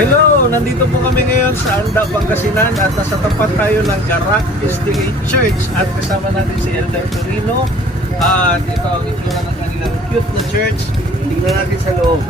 Hello! Nandito po kami ngayon sa Anda, Pangasinan at nasa tapat tayo ng Garak SDA Church at kasama natin si Elder Torino at ito ang itsura ng kanilang cute na church. Tingnan natin sa loob.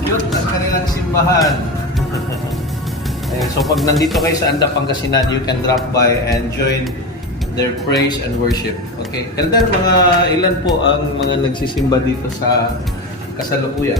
Cute ang kanilang simbahan. So pag nandito kayo sa Anda, Pangasinan, you can drop by and join their praise and worship. Okay? Elder, mga ilan po ang mga nagsisimba dito sa kasalukuyan?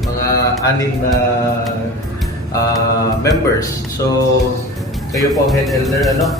Mga 6 na members. So, kayo po ang head elder, ano?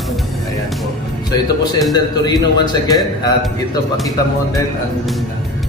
Ayan po. So, ito po si Elder Torino once again. At ito, pakita mo din ang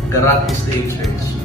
Garak State Church.